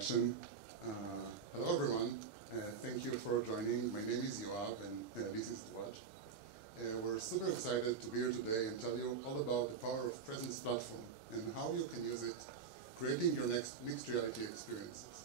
introduction. Hello everyone, thank you for joining. My name is Yoav and this is Dwaj. We're super excited to be here today and tell you all about the power of Presence Platform and how you can use it creating your next mixed reality experiences.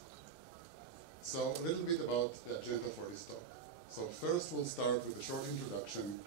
So a little bit about the agenda for this talk. So first we'll start with a short introduction,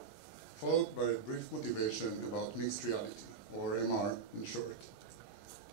followed by a brief motivation about mixed reality, or MR in short.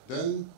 Then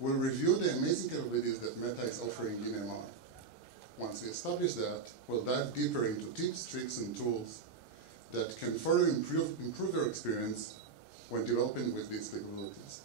we'll review the amazing capabilities that Meta is offering in MR. Once we establish that, we'll dive deeper into tips, tricks, and tools that can further improve your experience when developing with these capabilities.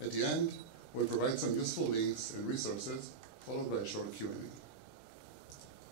At the end, we'll provide some useful links and resources, followed by a short Q&A.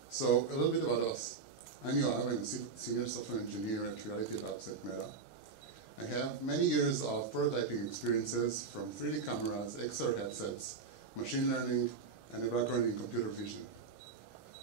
So a little bit about us. I'm Yoav, I'm a senior software engineer at Reality Labs at Meta. I have many years of prototyping experiences from 3D cameras, XR headsets, machine learning, and a background in computer vision.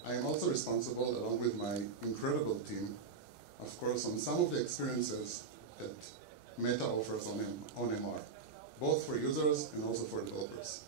I am also responsible, along with my incredible team, of course, on some of the experiences that Meta offers on MR, both for users and also for developers.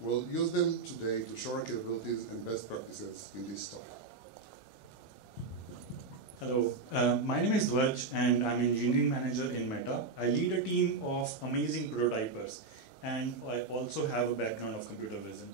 We'll use them today to show our capabilities and best practices in this talk. Hello, my name is Dwaj and I'm engineering manager in Meta. I lead a team of amazing prototypers and I also have a background of computer vision.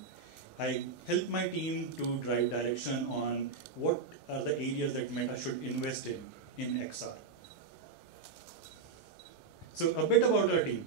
I help my team to drive direction on what are the areas that Meta should invest in XR. So a bit about our team.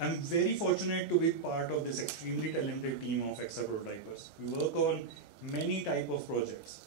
I'm very fortunate to be part of this extremely talented team of XR prototypers. We work on many types of projects,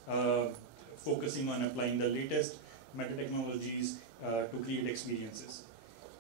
focusing on applying the latest meta technologies to create experiences.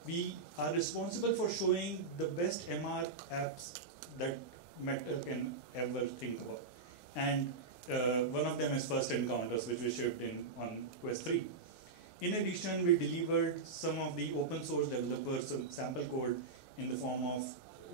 We are responsible for showing the best MR apps that Meta can ever think about. And one of them is First Encounters, which we shipped on Quest 3. In addition, we delivered some of the open source developers sample code in the form of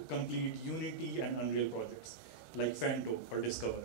complete Unity and Unreal projects, like Phanto or Discover.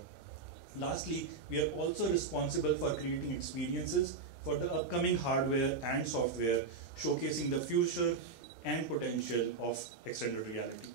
Lastly, we are also responsible for creating experiences for the upcoming hardware and software, showcasing the future and potential of extended reality.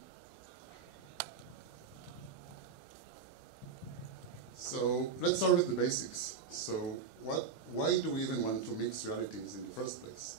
So let's start with the basics. So why do we even want to mix realities in the first place?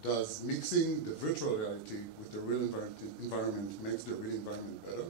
Does mixing the virtual reality with the real environment makes the real environment better?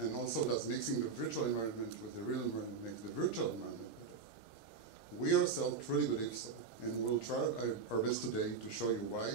And also, does mixing the virtual environment with the real environment make the virtual environment better? We ourselves truly believe so, and we'll try our best today to show you why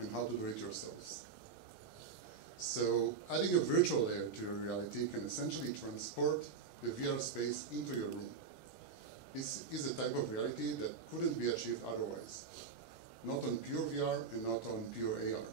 and how to do it yourselves. So, adding a virtual layer to your reality can essentially transport the VR space into your room. This is a type of reality that couldn't be achieved otherwise, not on pure VR and not on pure AR.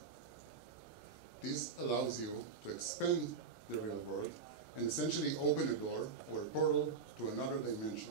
This allows you to expand the real world and essentially open a door or a portal to another dimension.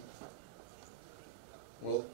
Well,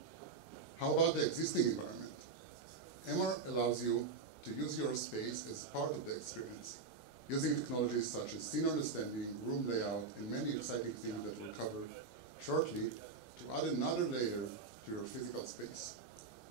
how about the existing environment? MR allows you to use your space as part of the experience, using technologies such as scene understanding, room layout, and many exciting things that we'll cover shortly to add another layer to your physical space,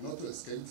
not to escape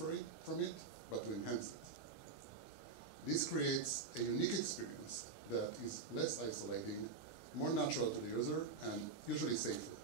from it, but to enhance it. This creates a unique experience that is less isolating, more natural to the user, and usually safer.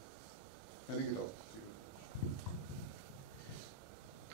Handing it off to you.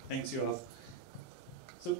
Thanks, Yoav. So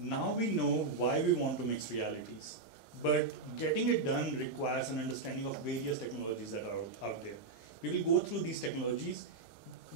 now we know why we want to mix realities, but getting it done requires an understanding of various technologies that are out there. We will go through these technologies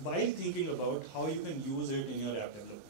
while thinking about how you can use it in your app development.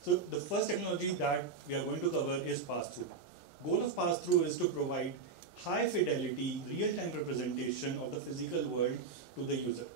So the first technology that we are going to cover is pass-through. Goal of pass-through is to provide high fidelity, real-time representation of the physical world to the user.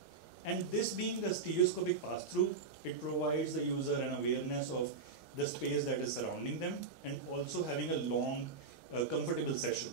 And this being a stereoscopic pass-through, it provides the user an awareness of the space that is surrounding them and also having a long, comfortable session.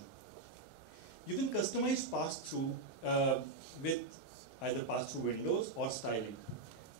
You can customize pass-through with either pass-through windows or styling.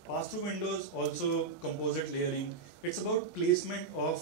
Pass-through windows, also composite layering. It's about placement of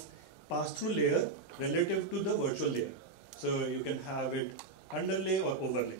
pass-through layer relative to the virtual layer. So you can have it underlay or overlay.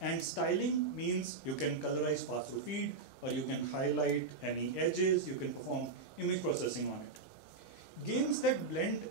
And styling means you can colorize pass-through feed, or you can highlight any edges, you can perform image processing on it. Games that blend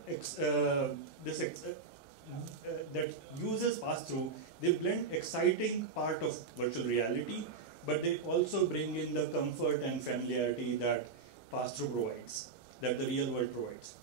that uses pass-through They blend exciting part of virtual reality, but they also bring in the comfort and familiarity that pass-through provides, that the real world provides.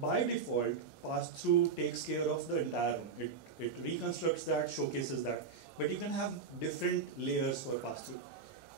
By default, pass-through takes care of the entire room. It reconstructs that, showcases that, but you can have different layers for pass-through.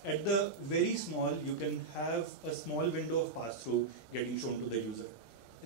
At the very small, you can have a small window of pass-through getting shown to the user.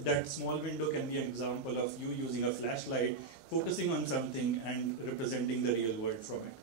That small window can be an example of you using a flashlight, focusing on something and representing the real world from it.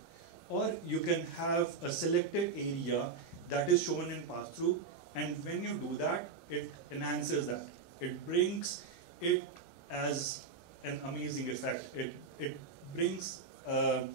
Or you can have a selected area that is shown in pass-through, and when you do that, it enhances that. It brings it as an amazing effect. It brings an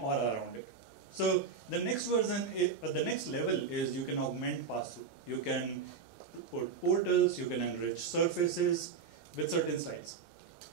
aura around it. So the next version, the next level is you can augment pass-through. You can put portals, you can enrich surfaces with certain styles.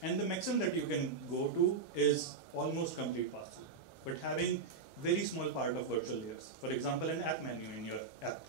And the maximum that you can go to is almost complete pass-through, but having very small part of virtual layers. For example, an app menu in your app.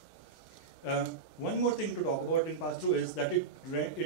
One more thing to talk about in pass-through is that it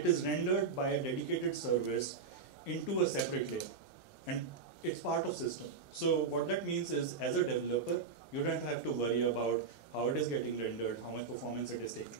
is rendered by a dedicated service into a separate layer, and it's part of system. So what that means is, as a developer, you don't have to worry about how it is getting rendered, how much performance it is taking.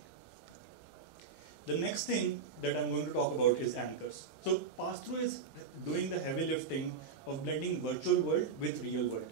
The next thing that I'm going to talk about is anchors. So pass-through is doing the heavy lifting of blending virtual world with real world.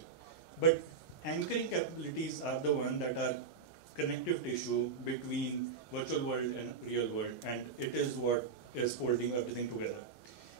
But anchoring capabilities are the one that are connective tissue between virtual world and real world, and it is what is holding everything together.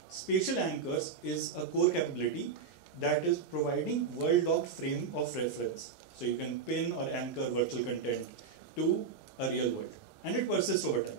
Spatial anchors is a core capability that is providing world-locked frame of reference. So you can pin or anchor virtual content to a real world, and it persists over time.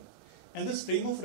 And this frame of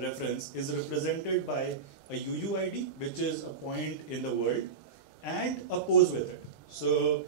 reference is represented by a UUID, which is a point in the world, and a pose with it. So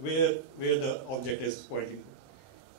where the object is pointing to.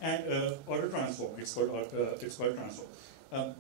And or a transform, it's called transform.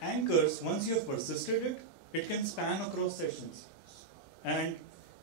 Anchors, once you have persisted it, it can span across sessions. And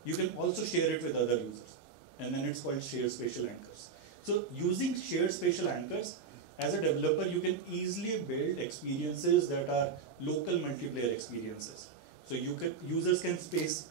you can also share it with other users. And then it's called shared spatial anchors. So using shared spatial anchors, as a developer, you can easily build experiences that are local multiplayer experiences. So users can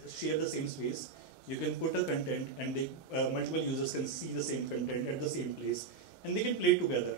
share the same space. You can put a content, and multiple users can see the same content at the same place, and they can play together.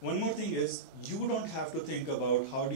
One more thing is, you don't have to think about how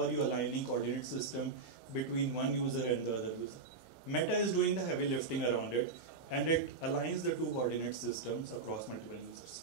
are you aligning coordinate system between one user and the other user. Meta is doing the heavy lifting around it, and it aligns the two coordinate systems across multiple users.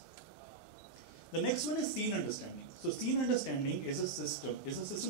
The next one is scene understanding. So scene understanding is a system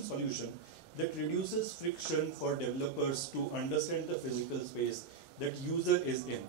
solution that reduces friction for developers to understand the physical space that user is in.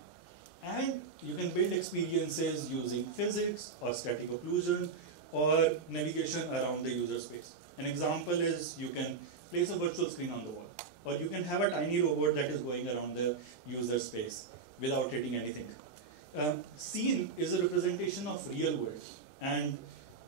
And you can build experiences using physics or static occlusion or navigation around the user space. An example is you can place a virtual screen on the wall, or you can have a tiny robot that is going around the user space without hitting anything. Scene is a representation of real world, and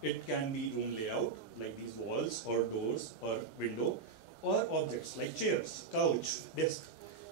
it can be room layout, like these walls or doors or window, or objects like chairs, couch, desk,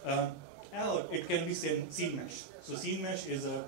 or it can be scene mesh. So scene mesh is a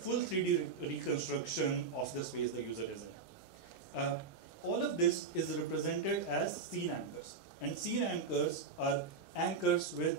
full 3D reconstruction of the space the user is in. All of this is represented as scene anchors, and scene anchors are anchors with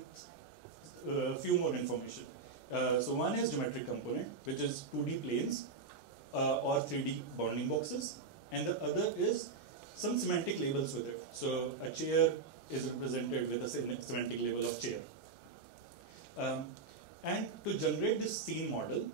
a few more information. So one is geometric component, which is 2D planes or 3D bounding boxes, and the other is some semantic labels with it. So a chair is represented with a semantic label of chair. And to generate this scene model,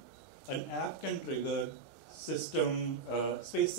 an app can trigger system space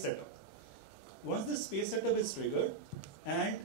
setup. Once the space setup is triggered and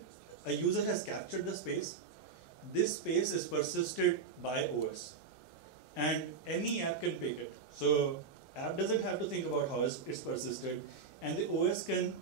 a user has captured the space, this space is persisted by OS, and any app can pick it. So app doesn't have to think about how it's persisted, and the OS can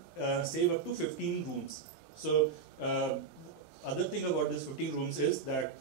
save up to 15 rooms. So other thing about this 15 rooms is that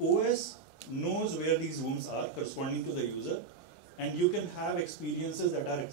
OS knows where these rooms are corresponding to the user, and you can have experiences that are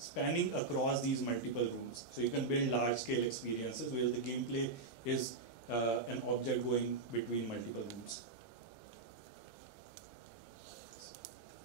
spanning across these multiple rooms. So you can build large-scale experiences where the gameplay is an object going between multiple rooms.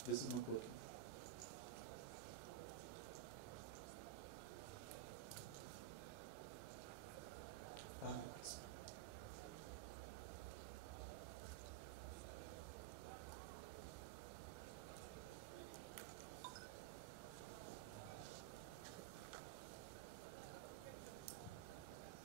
This is not working.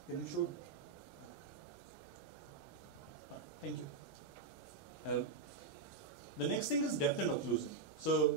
Can you show? Thank you. The next thing is depth and occlusion. So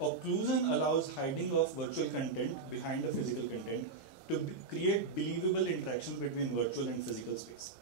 occlusion allows hiding of virtual content behind a physical content to create believable interaction between virtual and physical space.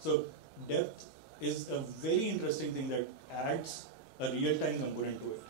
So depth is a very interesting thing that adds a real-time component to it.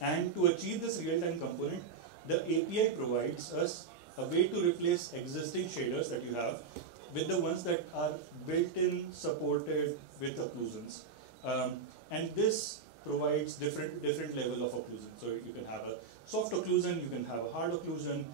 And to achieve this real-time component, the API provides us a way to replace existing shaders that you have with the ones that are built-in, supported with occlusions. And this provides different level of occlusion. So you can have a soft occlusion, you can have a hard occlusion.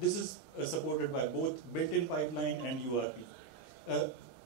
This is supported by both built-in pipeline and URP.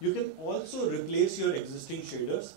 You can also replace your existing shaders.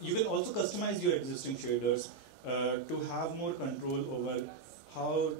You can also customize your existing shaders to have more control over how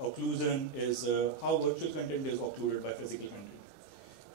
occlusion is, how virtual content is occluded by physical content.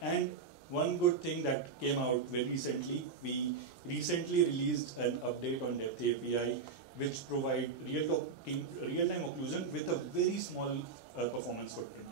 And one good thing that came out very recently, we recently released an update on Depth API which provide real-time occlusion with a very small performance footprint.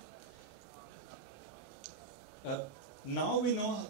Now we know,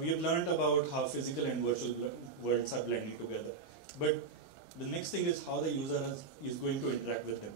we have learned about how physical and virtual worlds are blending together. But the next thing is how the user is going to interact with them.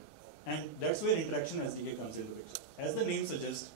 And that's where Interaction SDK comes into it. As the name suggests,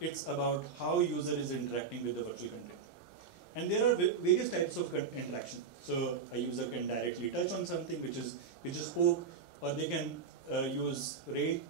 it's about how user is interacting with the virtual content. And there are various types of interaction. So a user can directly touch on something which is spoke, or they can use Ray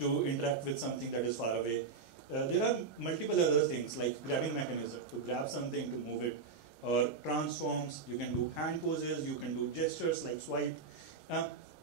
to interact with something that is far away. There are multiple other things like grabbing mechanism, to grab something, to move it, or transforms. You can do hand poses, you can do gestures like swipe.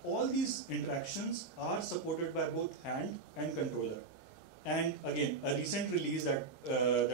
All these interactions are supported by both hand and controller. And again, a recent release that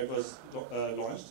was launched,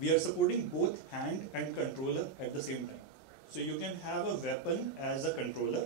we are supporting both hand and controller at the same time. So you can have a weapon as a controller.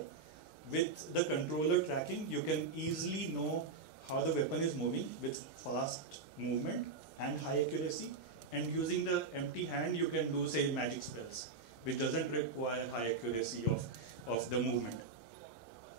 With the controller tracking, you can easily know how the weapon is moving with fast movement and high accuracy. And using the empty hand, you can do, say, magic spells, which doesn't require high accuracy of the movement.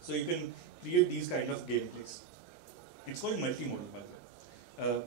So you can create these kind of gameplays. It's called multimodal, by the way.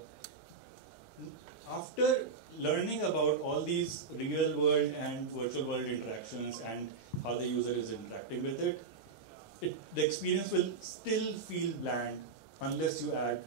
After learning about all these real world and virtual world interactions and how the user is interacting with it, the experience will still feel bland unless you add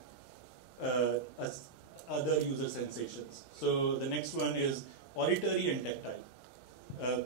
other user sensations. So the next one is auditory and tactile.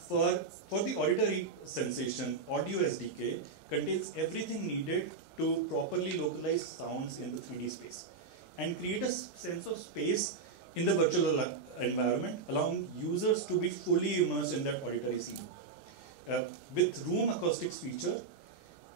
For the auditory sensation, Audio SDK contains everything needed to properly localize sounds in the 3D space and create a sense of space in the virtual environment, allowing users to be fully immersed in that auditory scene. With room acoustics feature,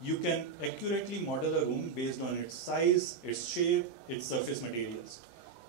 you can accurately model a room based on its size, its shape, its surface materials.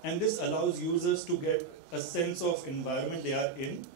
And this allows users to get a sense of environment they are in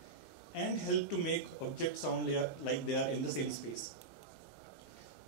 and help to make objects sound like they are in the same space.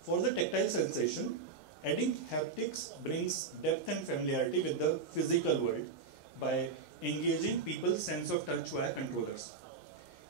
For the tactile sensation, adding haptics brings depth and familiarity with the physical world by engaging people's sense of touch via controllers.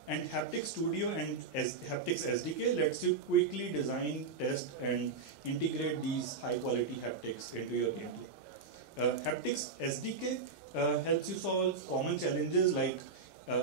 And Haptics Studio and Haptics SDK lets you quickly design, test, and integrate these high-quality haptics into your gameplay. Haptics SDK helps you solve common challenges like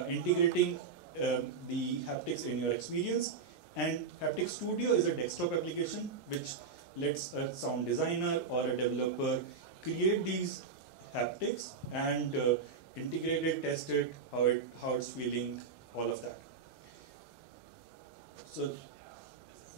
integrating the haptics in your experience. And Haptics Studio is a desktop application which lets a sound designer or a developer create these haptics and integrate it, test it, how it's feeling, all of that. So,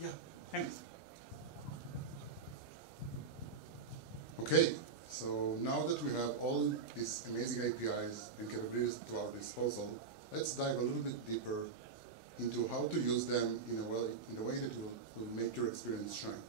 yeah, thanks. Okay, so now that we have all these amazing APIs and capabilities to our disposal, let's dive a little bit deeper into how to use them in a way that will make your experience shine.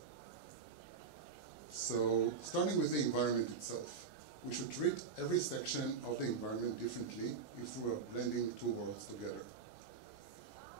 So, starting with the environment itself, we should treat every section of the environment differently if we are blending two worlds together.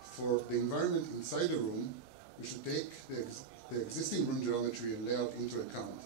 For the environment inside the room, we should take the existing room geometry and layout into account.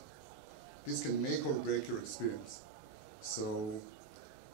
This can make or break your experience. So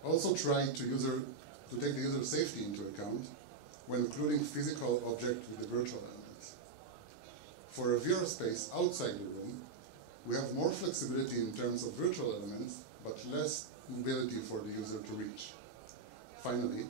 also try to take the user safety into account when including physical objects with the virtual elements. For a VR space outside the room, we have more flexibility in terms of virtual elements but less mobility for the user to reach. Finally,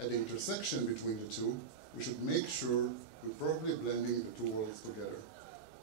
at the intersection between the two, we should make sure we're properly blending the two worlds together,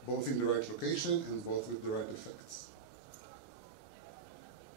both in the right location and both with the right effects.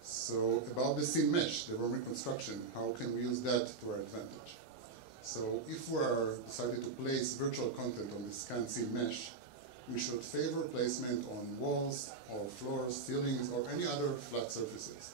So about the scene mesh, the room reconstruction, how can we use that to our advantage? So if we are decided to place virtual content on the scanned scene mesh, we should favor placement on walls or floors, ceilings, or any other flat surfaces.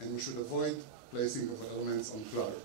And we should avoid placing of elements on clutter.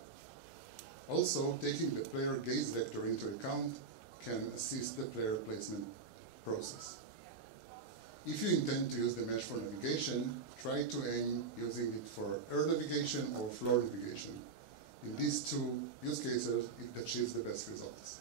Also, taking the player gaze vector into account can assist the player placement process. If you intend to use the mesh for navigation, try to aim using it for air navigation or floor navigation. In these two use cases, it achieves the best results.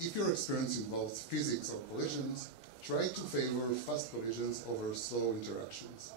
If your experience involves physics or collisions, try to favor fast collisions over slow interactions.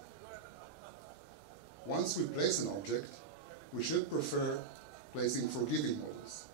Once we place an object, we should prefer placing forgiving models.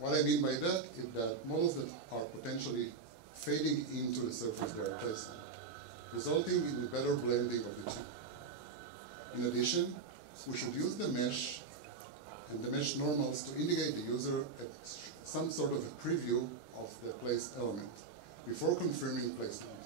What I mean by that is that models that are potentially fading into the surface they are placed on, resulting in a better blending of the two. In addition, we should use the mesh and the mesh normals to indicate the user some sort of a preview of the placed element before confirming placement.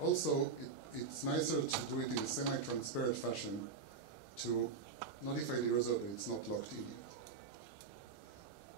Also, it's nicer to do it in a semi-transparent fashion to notify the user that it's not locked in yet.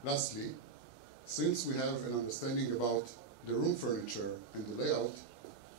Lastly, since we have an understanding about the room furniture and the layout,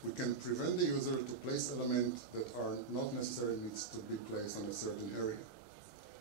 we can prevent the user to place elements that are not necessarily needs to be placed on a certain area.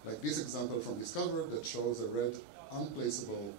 Like this example from Discover that shows a red unplaceable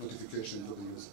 notification to the user.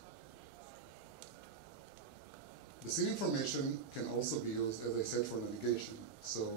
The scene information can also be used, as I said, for navigation. So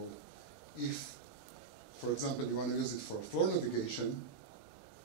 if, for example, you want to use it for floor navigation,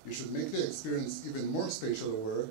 you should make the experience even more spatial aware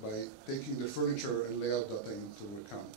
by taking the furniture and layout data into account.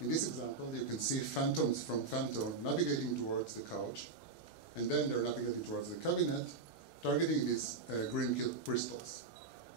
In this example, you can see phantoms from Phanto navigating towards the couch, and then they're navigating towards the cabinet, targeting these green crystals.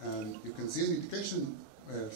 And you can see an indication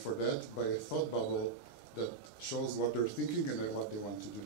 for that by a thought bubble that shows what they're thinking and what they want to do.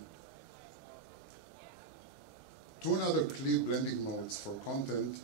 Two other clear blending modes for content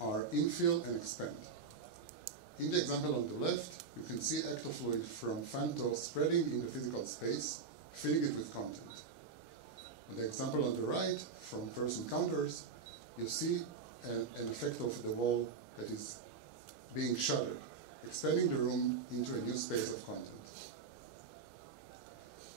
are infill and expand. In the example on the left, you can see ectofluid from Phanto spreading in the physical space, filling it with content. In the example on the right, from First Encounters, you see an effect of the wall that is being shuttered, expanding the room into a new space of content.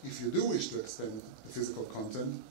If you do wish to expand the physical content,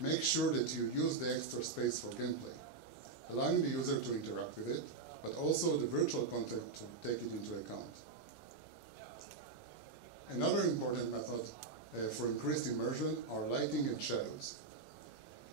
make sure that you use the extra space for gameplay, allowing the user to interact with it, but also the virtual content to take it into account. Another important method for increased immersion are lighting and shadows.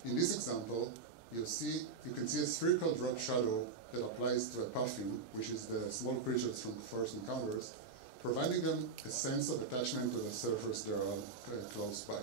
In this example, you can see a spherical drop shadow that applies to a puffin, which is the small creatures from First Encounters, providing them a sense of attachment to the surface they are close by.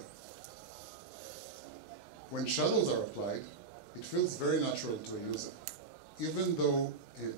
When shadows are applied, it feels very natural to a user, even though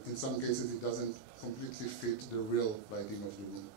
in some cases it doesn't completely fit the real lighting of the room.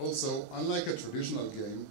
Also, unlike a traditional game,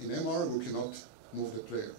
in MR we cannot move the player.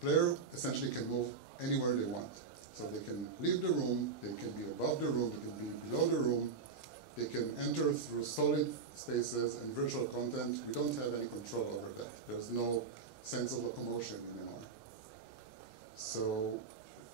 Player essentially can move anywhere they want. So they can leave the room, they can be above the room, they can be below the room, they can enter through solid spaces and virtual content. We don't have any control over that. There's no sense of locomotion in MR. So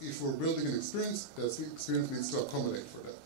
if we're building an experience, the experience needs to accommodate for that.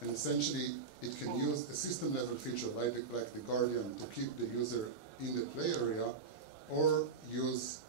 And essentially, it can use a system-level feature like the Guardian to keep the user in the play area, or use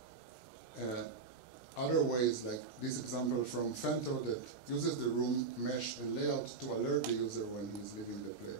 other ways, like this example from Phanto that uses the room mesh and layout to alert the user when he's leaving the play area.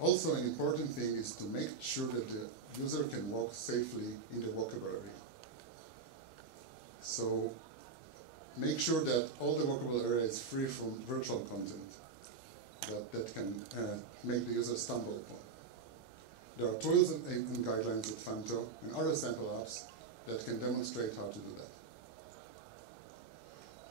Also, an important thing is to make sure that the user can walk safely in the walkable area. So make sure that all the walkable area is free from virtual content that can make the user stumble upon. There are tools and guidelines with Phanto and other sample apps that can demonstrate how to do that.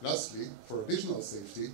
Lastly, for additional safety,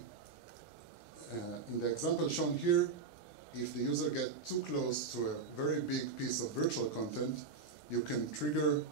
in the example shown here, if the user gets too close to a very big piece of virtual content, you can trigger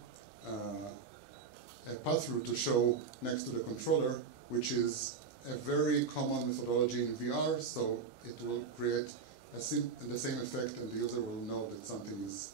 a pass-through to show next to the controller, which is a very common methodology in VR, so it will create the same effect, and the user will know that something is,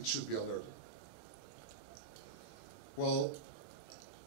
it should be alerted. Well,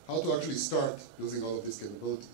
how to actually start using all of these capabilities?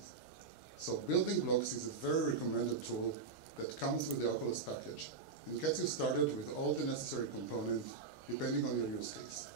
So building blocks is a very recommended tool that comes with the Oculus package. It gets you started with all the necessary components depending on your use case.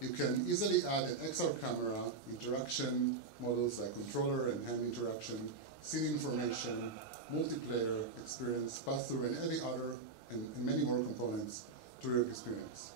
You can easily add an XR camera, interaction models like controller and hand interaction, scene information, multiplayer experience, pass-through, and any other, and many more components to your experience.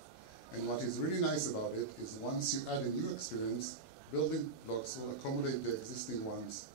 And what is really nice about it is once you add a new experience, building blocks will accommodate the existing ones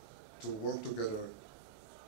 to work together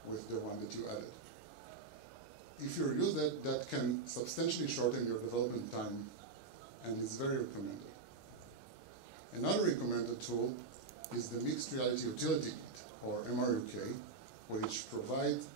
with the one that you added. If you use it, that can substantially shorten your development time and is very recommended. Another recommended tool is the Mixed Reality Utility Kit, or MRUK, which provides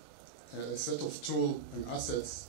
a set of tools and assets,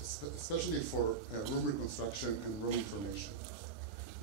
especially for room reconstruction and room information.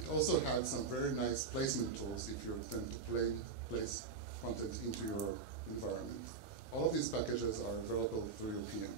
It also had some very nice placement tools if you intend to place content into your environment. All of these packages are available through your PM.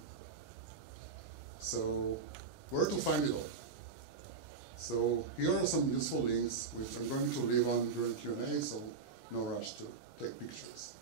So, where to find it all? So, here are some useful links, which I'm going to leave on during Q&A, so no rush to take pictures.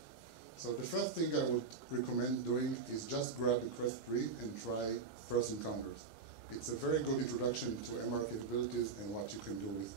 So, the first thing I would recommend doing is just grab the Quest 3 and try First Encounters. It's a very good introduction to MR capabilities and what you can do with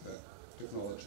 technology.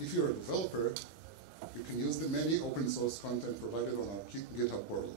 If you're a developer, you can use the many open source content provided on our GitHub portal.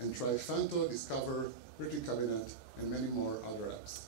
And try Phanto, Discover, Pretty Cabinet, and many more other apps.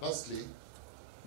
Lastly,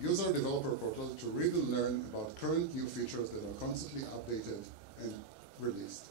use our developer portal to read and learn about current new features that are constantly updated and released.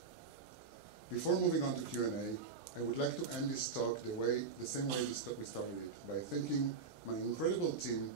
Before moving on to Q&A, I would like to end this talk the same way we started it, by thanking my incredible team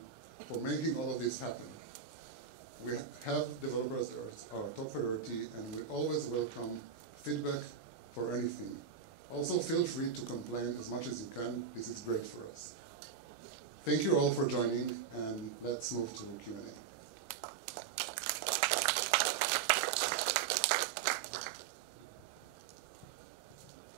for making all of this happen. We have developers as our top priority, and we always welcome feedback for anything. Also, feel free to complain as much as you can. This is great for us. Thank you all for joining, and let's move to Q&A.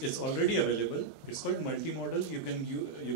It's already available. It's called multimodal. You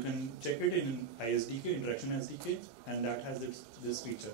can check it in ISDK, Interaction SDK, and that has this feature.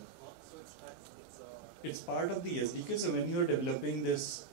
It's part of the SDK. So when you're developing this,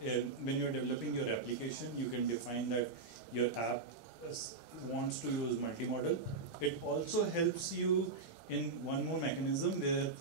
when you're developing your application, you can define that your app wants to use multimodal. It also helps you in one more mechanism where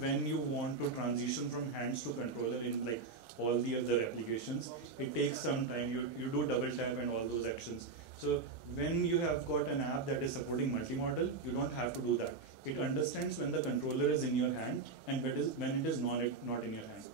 when you want to transition from hands to controller in like all the other applications, it takes some time. You do double tap and all those actions. So when you have got an app that is supporting multimodal, you don't have to do that. It understands when the controller is in your hand and when it is not in your hand.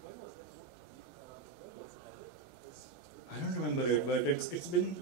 I don't remember it, but it's been,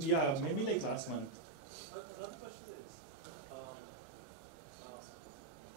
yeah, maybe like last month. Another question is,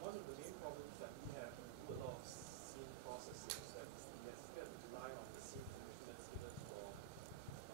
one of the main problems that we have when we do a lot of scene processing is that we have to rely on the scene information that's given for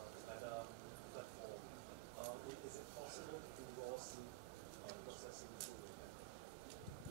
the Meta platform. Is it possible to do raw scene processing through it?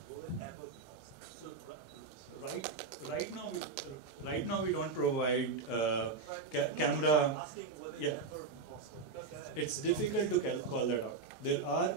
Will it ever be possible? So right now we don't provide camera. I'm asking will it ever be possible? Because It's difficult to call that out. There are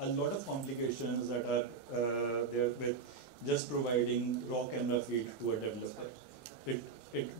a lot of complications that are there with just providing raw camera feed to a developer. It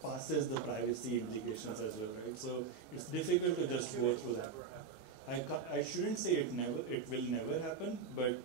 passes the privacy implications as well, right? So it's difficult to just go through that. I shouldn't say it will never happen, but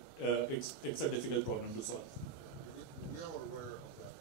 it's a difficult problem to solve. We are aware of that.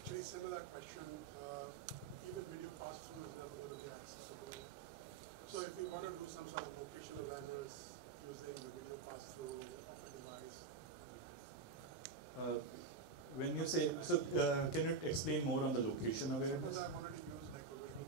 Actually, similar question. Even video pass-through is never going to be accessible. So if we want to do some sort of location awareness using the video pass-through of a device. When you say, so can you explain more on the location awareness? Suppose I wanted to use like a visual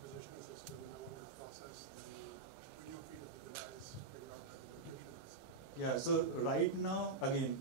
Yeah, so right now, again,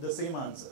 the same answer.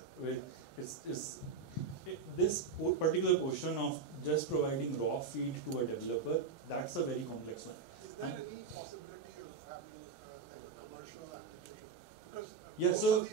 This particular portion of just providing raw feed to a developer, that's a very complex one. Is there any possibility of having like a commercial application? Because yeah, so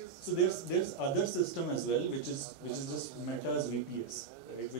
there's other system as well, which is just Meta's VPS, right?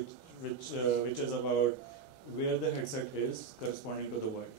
Which is about where the headset is corresponding to the world.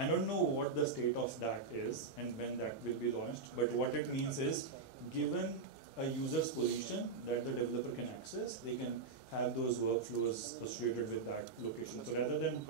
I don't know what the state of that is and when that will be launched, but what it means is, given a user's position that the developer can access, they can have those workflows associated with that location. So rather than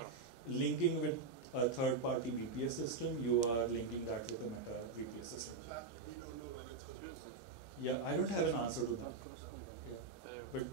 linking with a third-party VPS system, you are linking that with a Meta VPS system. we don't know when it's going to be. Yeah, I don't have an answer to that. But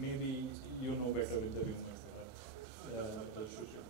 maybe you know better with the rumors that are associated.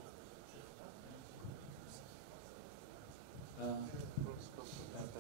I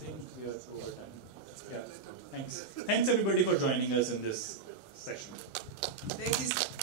think we are over time. Yeah, thanks. Thanks everybody for joining us in this session. Thank you.